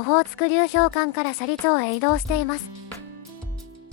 オホーツク流氷館から斜里町へ移動しています。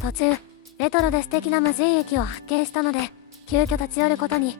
途中、レトロで素敵な無人駅を発見したので、急遽立ち寄ることに。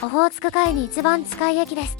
オホーツク海に一番近い駅です。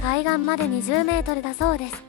海岸まで20メートルだそうです。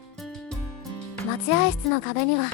待合室の壁には、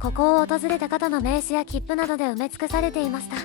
ここを訪れた方の名刺や切符などで埋め尽くされていました。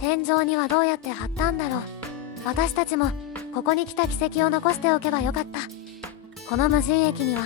天井にはどうやって貼ったんだろう。私たちも、ここに来た軌跡を残しておけばよかった。この無人駅には、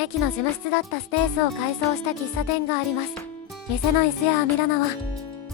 駅の事務室だったスペースを改装した喫茶店があります。店の椅子や網棚は、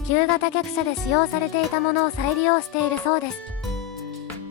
旧型客車で使用されていたものを再利用しているそうです。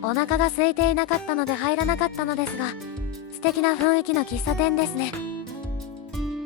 お腹が空いていなかったので入らなかったのですが、素敵な雰囲気の喫茶店ですね。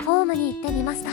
ホームに行ってみました。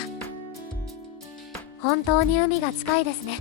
本当に海が近いですね。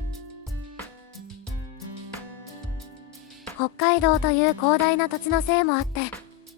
北海道という広大な土地のせいもあって、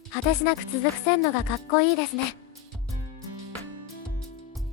果てしなく続く線路がかっこいいですね。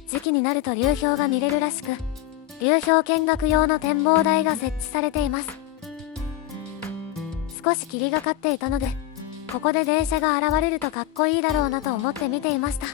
時期になると流氷が見れるらしく、流氷見学用の展望台が設置されています。少し霧がかっていたので、ここで電車が現れるとかっこいいだろうなと思って見ていました。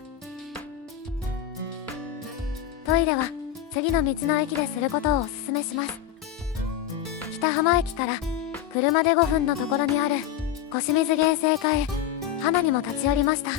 トイレは次の道の駅ですることをおすすめします。北浜駅から車で5分のところにある小清水原生花へ花にも立ち寄りました。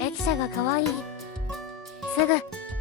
駅舎がかわいい。すぐ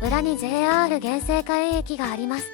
裏に JR 原生花園駅があります。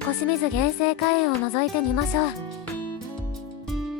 小清水原生花園を覗いてみましょう。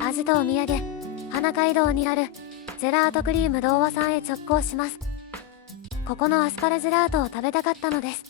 味とお土産、花街道にあるジェラートクリーム童話さんへ直行します。ここのアスパラジェラートを食べたかったのです。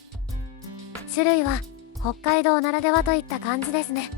種類は北海道ならではといった感じですね。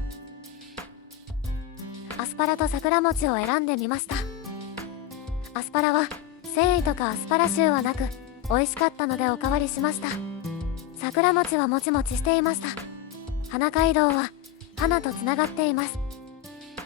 アスパラと桜餅を選んでみました。アスパラは繊維とかアスパラ臭はなく美味しかったのでおかわりしました。桜餅はもちもちしていました。花街道は花とつながっています。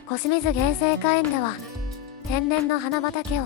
小清水原生花園では天然の花畑を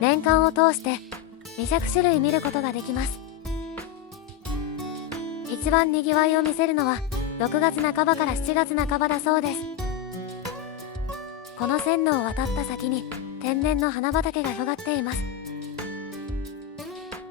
年間を通して200種類見ることができます。一番にぎわいを見せるのは6月半ばから7月半ばだそうです。この線路を渡った先に天然の花畑が広がっています。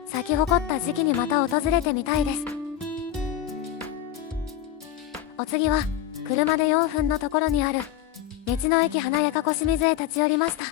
咲き誇った時期にまた訪れてみたいです。お次は車で4分のところにある道の駅花やか小清水へ立ち寄りました。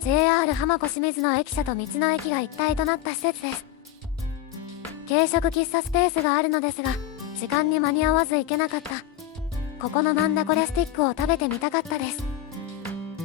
JR 浜小清水の駅舎と道の駅が一体となった施設です。軽食喫茶スペースがあるのですが、時間に間に合わず行けなかった。ここのなんだこれスティックを食べてみたかったです。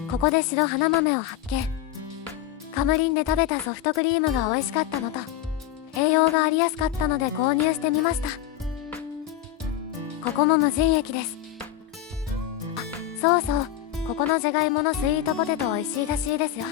ここで白花豆を発見。カムリンで食べたソフトクリームが美味しかったのと、栄養がありやすかったので購入してみました。ここも無人駅です。そうそう、ここのじゃがいものスイートポテト美味しいらしいですよ。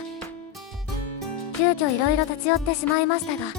急遽いろいろ立ち寄ってしまいましたが、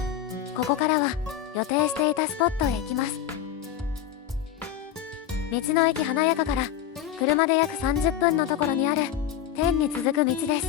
ここからは予定していたスポットへ行きます。道の駅花やかから車で約30分のところにある天に続く道です。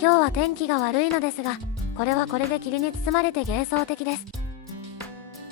今日は天気が悪いのですが、これはこれで霧に包まれて幻想的です。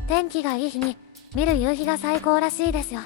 天気がいい日に見る夕日が最高らしいですよ。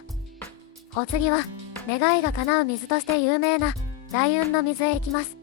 お次は願いが叶う水として有名な雷雲の水へ行きます。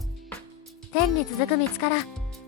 天に続く道から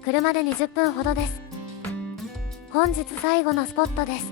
車で20分ほどです。本日最後のスポットです。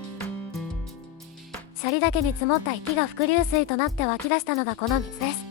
斜里岳に積もった雪が伏流水となって湧き出したのがこの水です。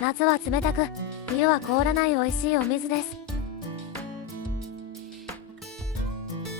夏は冷たく、冬は凍らない美味しいお水です。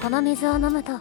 この水を飲むと、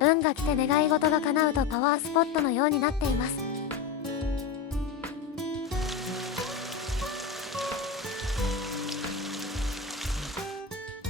運が来て願い事が叶うとパワースポットのようになっています。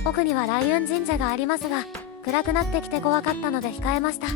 奥には雷雲神社がありますが、暗くなってきて怖かったので控えました。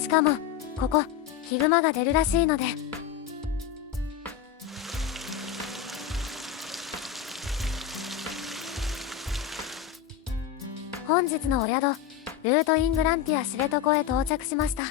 しかも、ここ、ヒグマが出るらしいので。本日のお宿、ルートイングランティア知床へ到着しました。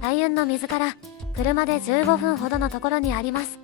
雷雲の水から車で15分ほどのところにあります。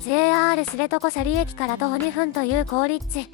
JR 知床斜里駅から徒歩2分という好立地。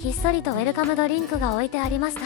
ひっそりとウェルカムドリンクが置いてありました。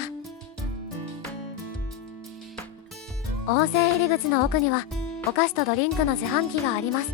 温泉入り口の奥にはお菓子とドリンクの自販機があります。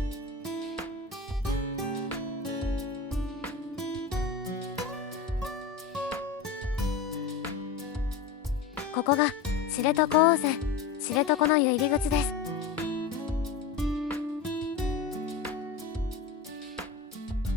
ここが知床温泉知床の湯入り口です。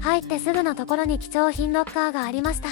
入ってすぐのところに貴重品ロッカーがありました。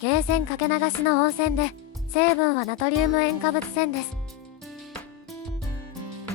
源泉かけ流しの温泉で、成分はナトリウム塩化物泉です。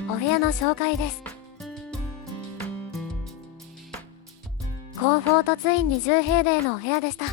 お部屋の紹介です。コンフォートツイン20平米のお部屋でした。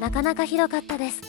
なかなか広かったです。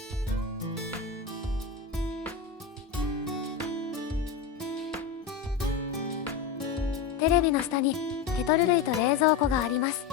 テレビの下にケトル類と冷蔵庫があります。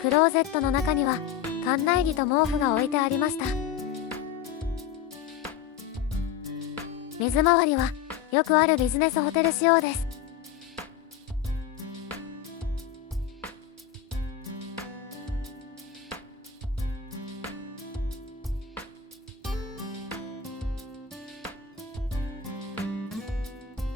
クローゼットの中には館内着と毛布が置いてありました。水回りはよくあるビジネスホテル仕様です。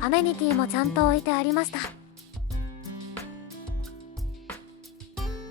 アメニティもちゃんと置いてありました。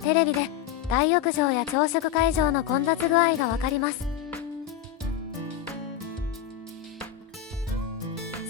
テレビで大浴場や朝食会場の混雑具合がわかります。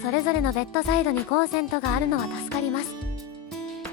それぞれのベッドサイドにコンセントがあるのは助かります。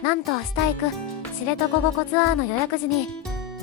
なんと明日行く知床五湖ツアーの予約時に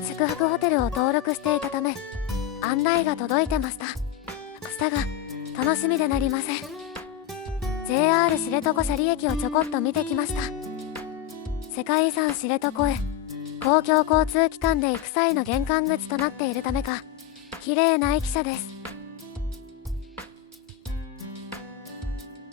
宿泊ホテルを登録していたため案内が届いてました。明日が楽しみでなりません。JR 知床斜里駅をちょこっと見てきました。世界遺産知床へ公共交通機関で行く際の玄関口となっているためか綺麗な駅舎です。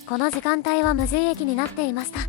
この時間帯は無人駅になっていました。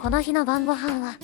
この日の晩ご飯は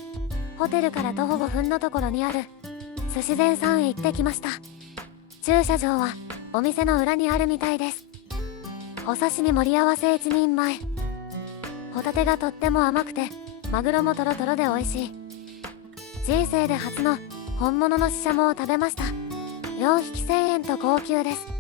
ホテルから徒歩5分のところにある寿司膳さんへ行ってきました。駐車場はお店の裏にあるみたいです。お刺身盛り合わせ1人前。ホタテがとっても甘くてマグロもトロトロで美味しい。人生で初の本物のシシャモを食べました。4匹1000円と高級です。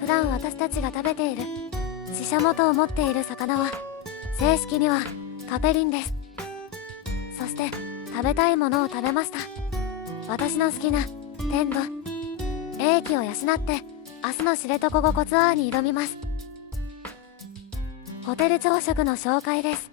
普段私たちが食べているシシャモと思っている魚は正式にはカペリンです。そして食べたいものを食べました。私の好きな天土英気を養って明日の知床五湖ツアーに挑みます。ホテル朝食の紹介です。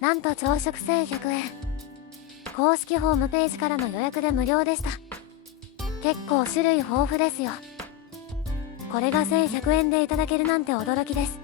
なんと朝食1100円。公式ホームページからの予約で無料でした。結構種類豊富ですよ。これが1100円でいただけるなんて驚きです。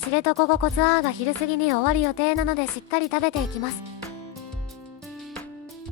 知床五湖ツアーが昼過ぎに終わる予定なのでしっかり食べていきます。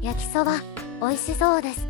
焼きそば美味しそうです。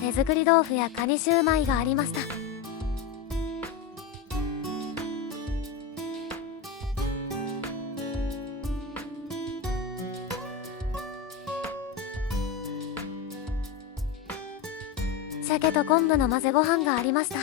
手作り豆腐やカニシューマイがありました。鮭と昆布の混ぜご飯がありました。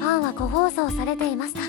パンは個包装されていました。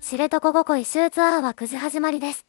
知床五湖一周ツアーは9時始まりです。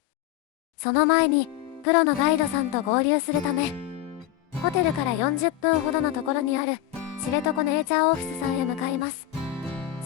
その前にプロのガイドさんと合流するためホテルから40分ほどのところにある知床ネイチャーオフィスさんへ向かいます。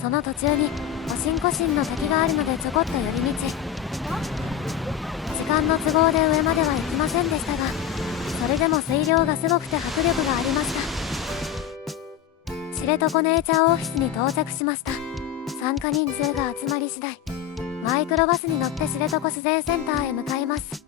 その途中におしんこしんの滝があるのでちょこっと寄り道。時間の都合で上までは行きませんでしたがそれでも水量がすごくて迫力がありました。知床ネイチャーオフィスに到着しました。参加人数が集まり次第マイクロバスに乗って知床自然センターへ向かいます。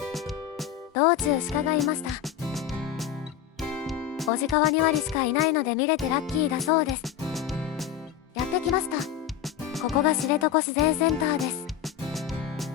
道中鹿がいました。小鹿は2割しかいないので見れてラッキーだそうです。やってきました。ここが知床自然センターです。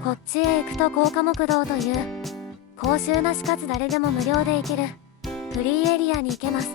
こっちへ行くと高架木道という公衆なしかつ誰でも無料で行けるフリーエリアに行けます。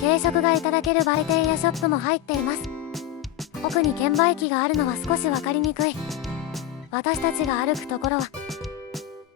軽食がいただける売店やショップも入っています。奥に券売機があるのは少し分かりにくい。私たちが歩くところは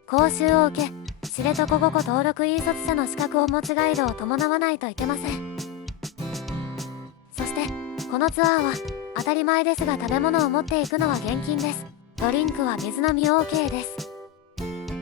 講習を受け知床五湖登録引率者の資格を持つガイドを伴わないといけません。そしてこのツアーは当たり前ですが食べ物を持っていくのは厳禁です。どドリンクは水飲み OK です。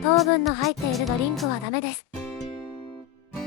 糖分の入っているドリンクはダメです。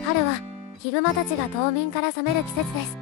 春はヒグマたちが冬眠から覚める季節です。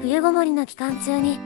冬ごもりの期間中に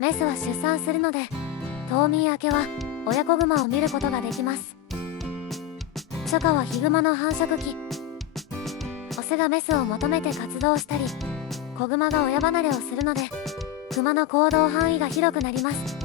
メスは出産するので、冬眠明けは親子グマを見ることができます。初夏はヒグマの繁殖期。オスがメスを求めて活動したり、子グマが親離れをするので、クマの行動範囲が広くなります。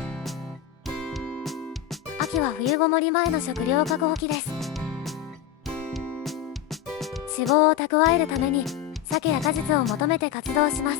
秋は冬ごもり前の食料確保期です。脂肪を蓄えるために鮭や果実を求めて活動します。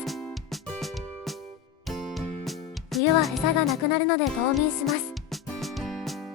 冬は餌がなくなるので冬眠します。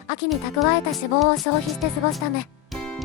秋に蓄えた脂肪を消費して過ごすため、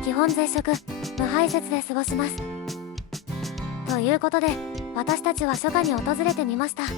基本絶食、無排泄で過ごします。ということで、私たちは初夏に訪れてみました。ス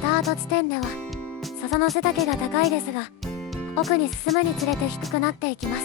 タート地点では笹の背丈が高いですが、奥に進むにつれて低くなっていきます。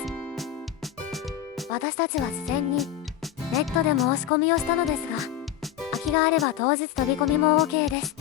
私たちは事前にネットで申し込みをしたのですが、空きがあれば当日飛び込みも OK です。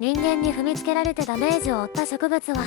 人間に踏みつけられてダメージを負った植物は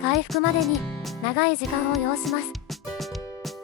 回復までに長い時間を要します。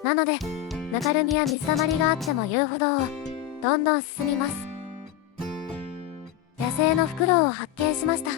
なので、ぬかるみや水たまりがあっても遊歩道をどんどん進みます。野生のフクロウを発見しました。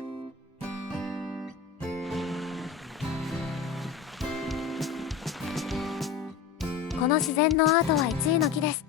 この自然のアートは1位の木です。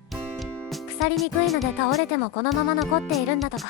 腐りにくいので倒れてもこのまま残っているんだとか。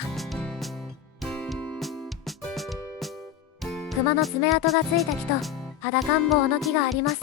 クマの爪痕がついた木と肌感棒の木があります。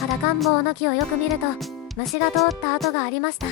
肌感棒の木をよく見ると虫が通った跡がありました。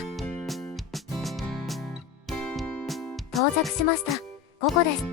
到着しました。ここです。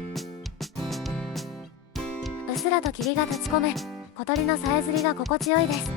うっすらと霧が立ち込め、小鳥のさえずりが心地よいです。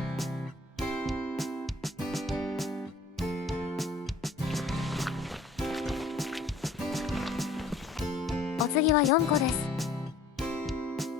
お次は4個です。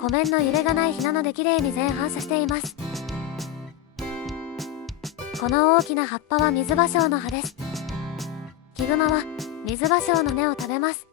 湖面の揺れがない日なので綺麗に全反射しています。この大きな葉っぱは水芭蕉の葉です。ヒグマは水芭蕉の根を食べます。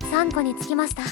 3個につきました。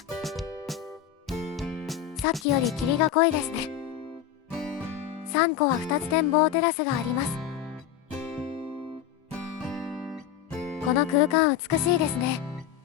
さっきより霧が濃いですね。3個は2つ展望テラスがあります。この空間美しいですね。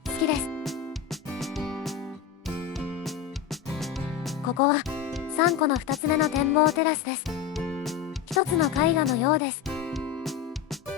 好きです。ここは3個の2つ目の展望テラスです。一つの絵画のようです。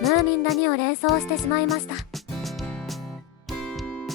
ムーミン谷を連想してしまいました。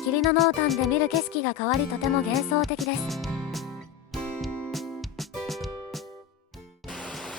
霧の濃淡で見る景色が変わりとても幻想的です。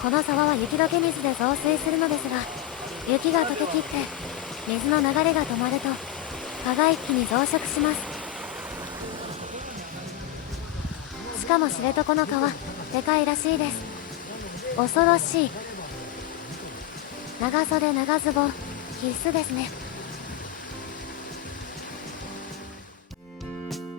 この沢は雪解け水で増水するのですが、雪が溶けきって水の流れが止まると葉が一気に増殖します。しかも知床の川、でかいらしいです。恐ろしい。長袖長ズボン必須ですね。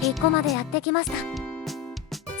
1個までやってきました。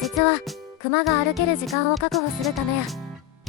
実はクマが歩ける時間を確保するためや、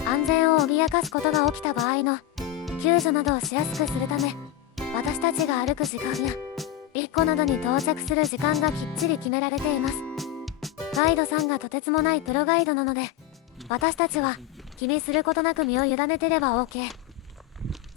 安全を脅かすことが起きた場合の救助などをしやすくするため、私たちが歩く時間や1個などに到着する時間がきっちり決められています。ガイドさんがとてつもないプロガイドなので、私たちは気にすることなく身を委ねてれば OK。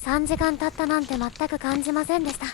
3時間経ったなんて全く感じませんでした。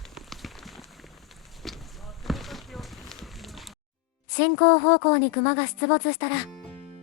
進行方向にクマが出没したら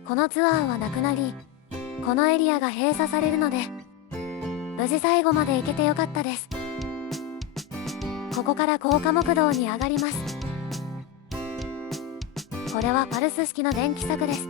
このツアーはなくなり、このエリアが閉鎖されるので、無事最後まで行けてよかったです。ここから高架木道に上がります。これはパルス式の電気柵です。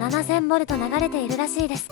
7000ボルト流れているらしいです。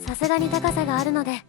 さすがに高さがあるので、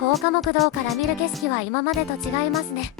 高架木道から見る景色は今までと違いますね。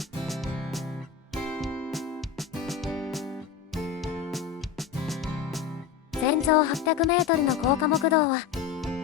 全長800メートルの高架木道は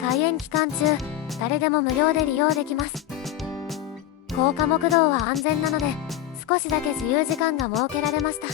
開園期間中誰でも無料で利用できます。高架木道は安全なので少しだけ自由時間が設けられました。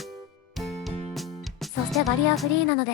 そしてバリアフリーなので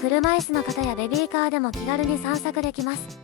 車椅子の方やベビーカーでも気軽に散策できます。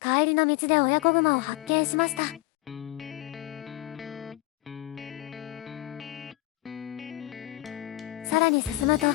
帰りの道で親子グマを発見しました。さらに進むと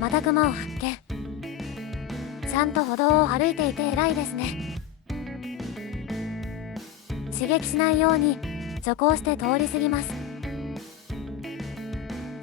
またクマを発見。ちゃんと歩道を歩いていて偉いですね。刺激しないように徐行して通り過ぎます。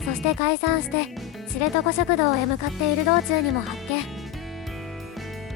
そして解散して知床食堂へ向かっている道中にも発見。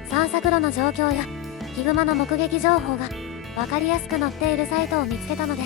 散策路の状況やヒグマの目撃情報が分かりやすく載っているサイトを見つけたので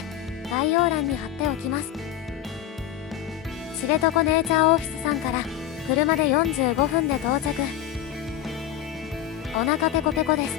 概要欄に貼っておきます。知床ネイチャーオフィスさんから車で45分で到着。お腹ペコペコです。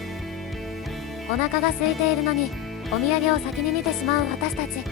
お腹が空いているのにお土産を先に見てしまう私たち。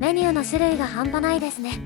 メニューの種類が半端ないですね。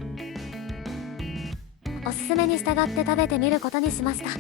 おすすめに従って食べてみることにしました。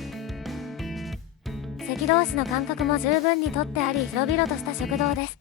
席同士の間隔も十分にとってあり広々とした食堂です。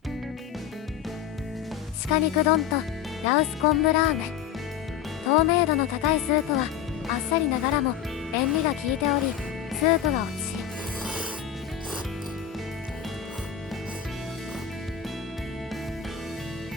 鹿肉丼と羅臼昆布ラーメン。透明度の高いスープはあっさりながらも塩味が効いておりスープがおいし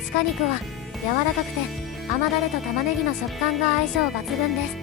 い。鹿肉は柔らかくて甘だれと玉ねぎの食感が相性抜群です。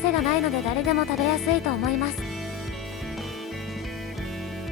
癖がないので誰でも食べやすいと思います。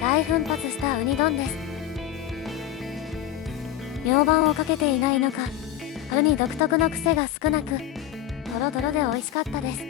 大奮発したウニ丼です。ミョウバンをかけていないのかウニ独特の癖が少なくトロトロで美味しかったです。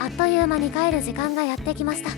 あっという間に帰る時間がやってきました。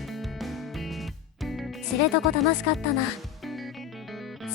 知床楽しかったな。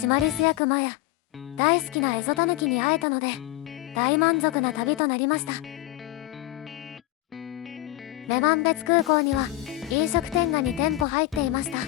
シマリスやクマや大好きなエゾタヌキに会えたので大満足な旅となりました。女満別空港には飲食店が2店舗入っていました。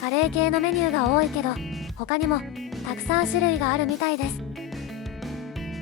カレー系のメニューが多いけど他にもたくさん種類があるみたいです。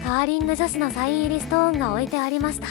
カーリング女子のサイン入りストーンが置いてありました。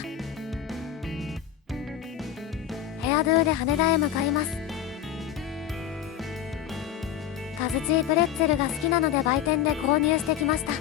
ヘアドゥで羽田へ向かいます。カズチープレッツェルが好きなので売店で購入してきました。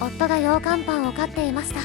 夫が羊羹パンを買っていました。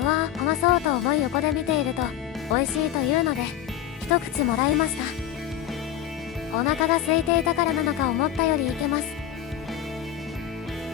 うわー甘そうと思い横で見ていると美味しいというので一口もらいました。お腹が空いていたからなのか思ったよりいけます。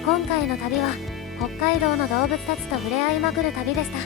今回の旅は北海道の動物たちと触れ合いまくる旅でした。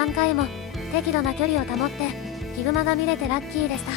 3回も適度な距離を保ってヒグマが見れてラッキーでした。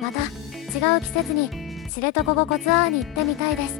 また違う季節に知床ごっこツアーに行ってみたいです。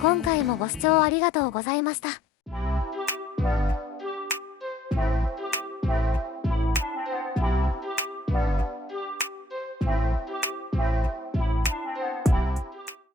今回もご視聴ありがとうございました。